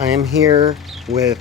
I am here with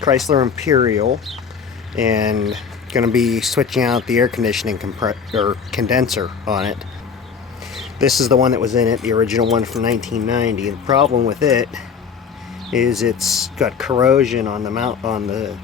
Chrysler Imperial and going to be switching out the air conditioning condenser on it. This is the one that was in it, the original one from 1990. The problem with it is it's got corrosion on the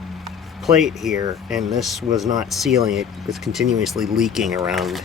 plate here, and this was not sealing. It was continuously leaking around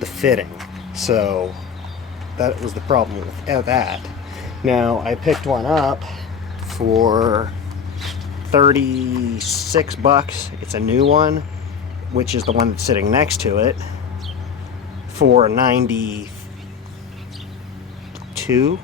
the fitting. So that was the problem with that. Now I picked one up for $36. It's a new one, which is the one that's sitting next to it, for $92, I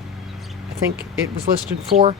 think it was listed for.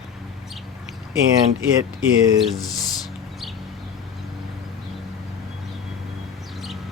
And it is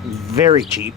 very cheap,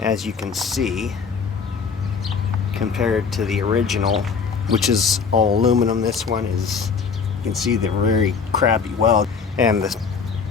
as you can see, compared to the original, which is all aluminum. This one is, you can see the very crappy weld, and the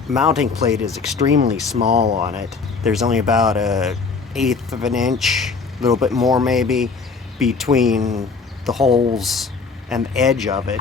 mounting plate is extremely small on it. There's only about 1/8 of an inch, a little bit more maybe, between the holes and the edge of it.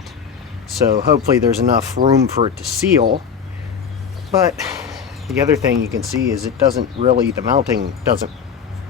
So hopefully there's enough room for it to seal. But the other thing you can see is it doesn't really, the mounting doesn't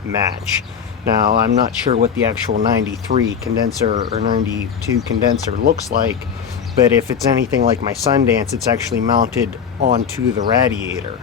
match. Now, I'm not sure what the actual 93 condenser or 92 condenser looks like, but if it's anything like my Sundance, it's actually mounted onto the radiator.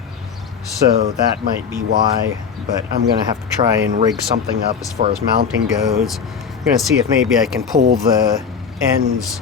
So that might be why, but I'm going to have to try and rig something up as far as mounting goes. I'm going to see if maybe I can pull the ends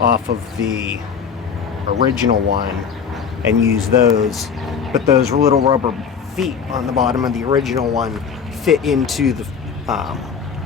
off of the original one and use those. But those little rubber feet on the bottom of the original one fit into the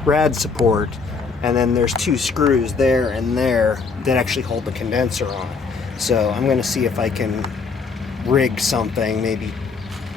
rad support, and then there's 2 screws there and there that actually hold the condenser on. So I'm going to see if I can rig something, maybe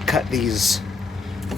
cut these.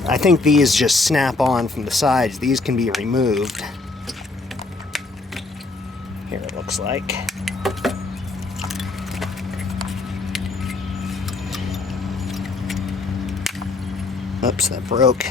I think these just snap on from the sides. These can be removed. Here it looks like. Oops, that broke.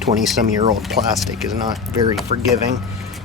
20-some-year-old plastic is not very forgiving,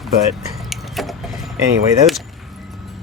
but anyway, those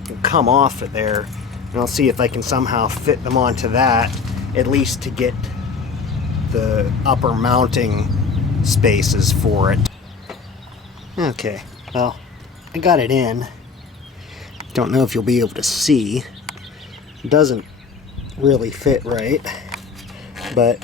will come off of there, and I'll see if I can somehow fit them onto that, at least to get the upper mounting spaces for it. Okay, well, I got it in. Don't know if you'll be able to see. It doesn't really fit right, but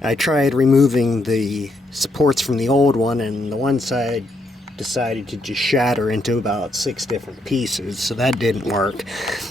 I tried removing the supports from the old one, and the one side decided to just shatter into about 6 different pieces, so that didn't work.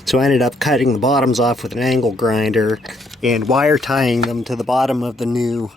So I ended up cutting the bottoms off with an angle grinder and wire tying them to the bottom of the new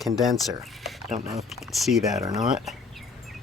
condenser. Don't know if you can see that or not.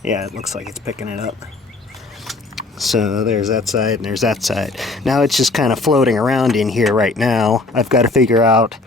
Yeah, it looks like it's picking it up. So there's that side and there's that side. Now it's just kind of floating around in here right now. I've got to figure out,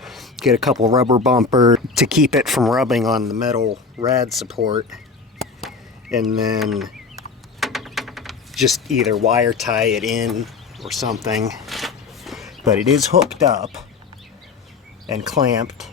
get a couple rubber bumpers to keep it from rubbing on the metal rad support, and then just either wire tie it in or something. But it is hooked up and clamped,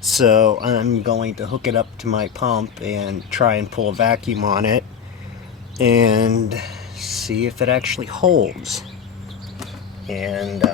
so I'm going to hook it up to my pump and try and pull a vacuum on it and see if it actually holds. And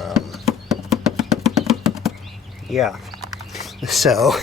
yeah, so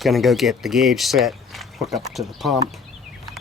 gonna go get the gauge set, hook up to the pump,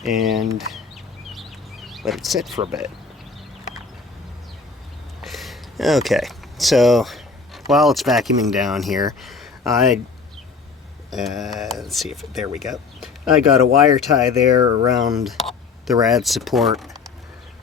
and let it sit for a bit. Okay, so while it's vacuuming down here, let's see if there we go. I got a wire tie there around the rad support,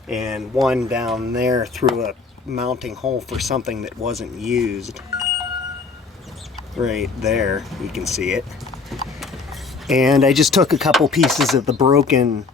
and one down there through a mounting hole for something that wasn't used. Right there, you can see it. And I just took a couple pieces of the broken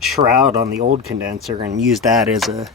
shroud on the old condenser and used that as a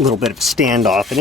little bit of a standoff, and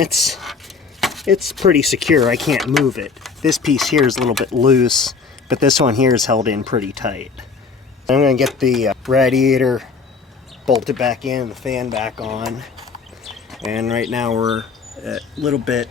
it's pretty secure. I can't move it. This piece here is a little bit loose, but this one here is held in pretty tight. I'm going to get the radiator bolted back in, the fan back on, and right now we're a little bit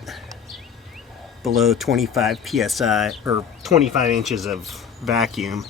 below 25 psi, or 25 inches of vacuum.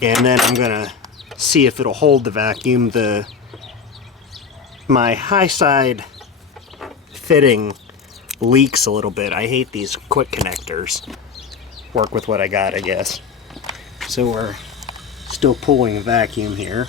And then I'm gonna see if it'll hold the vacuum. My high side fitting leaks a little bit. I hate these quick connectors. Work with what I got, I guess. So we're still pulling a vacuum here,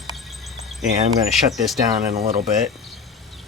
and I'm going to shut this down in a little bit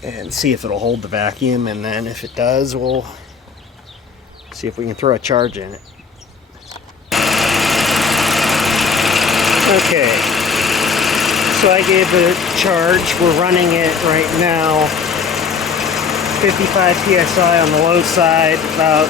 and see if it'll hold the vacuum, and then if it does, we'll see if we can throw a charge in it. Okay, so I gave it a charge. We're running it right now 55 psi on the low side, about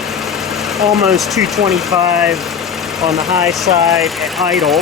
almost 225 on the high side at idle.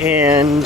And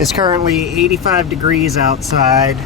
it's currently 85 degrees outside,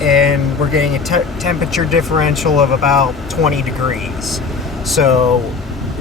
and we're getting a temperature differential of about 20 degrees. So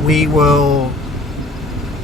we will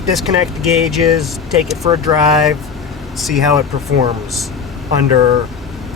disconnect the gauges, take it for a drive, see how it performs under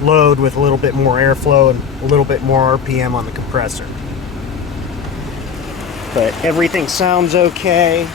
load with a little bit more airflow and a little bit more RPM on the compressor. But everything sounds okay.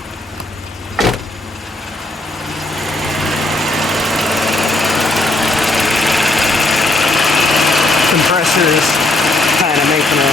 Compressor's kind of making a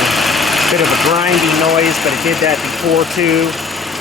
bit of a grindy noise, but it did that before too.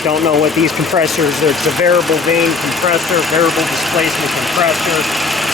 Don't know what these compressors, it's a variable vane compressor, variable displacement compressor,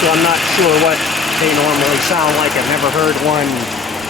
so I'm not sure what they normally sound like. I've never heard one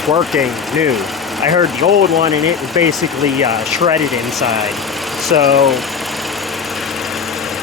working new. I heard the old one and it was basically shredded inside. So,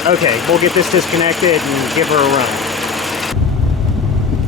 okay, we'll get this disconnected and give her a run.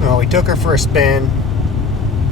Well, we took her for a spin.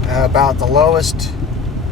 About the lowest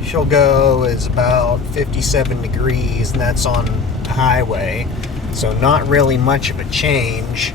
she'll go is about 57 degrees, and that's on the highway, so not really much of a change.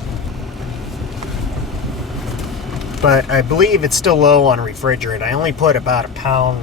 But I believe it's still low on refrigerant. I only put about a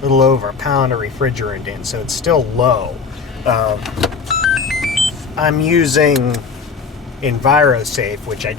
little over a pound of refrigerant in, so it's still low. I'm using EnviroSafe, which it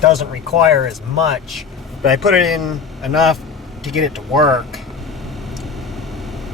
doesn't require as much, but I put it in enough to get it to work.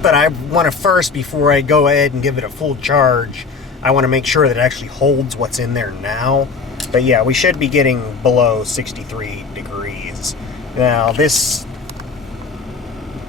But I want to first, before I go ahead and give it a full charge, I want to make sure that it actually holds what's in there now. But yeah, we should be getting below 63 degrees. Now, this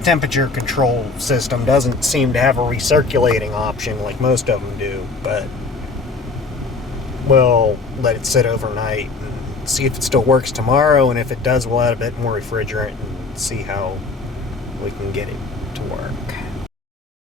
temperature control system doesn't seem to have a recirculating option like most of them do, but we'll let it sit overnight and see if it still works tomorrow, and if it does, we'll add a bit more refrigerant and see how we can get it to work.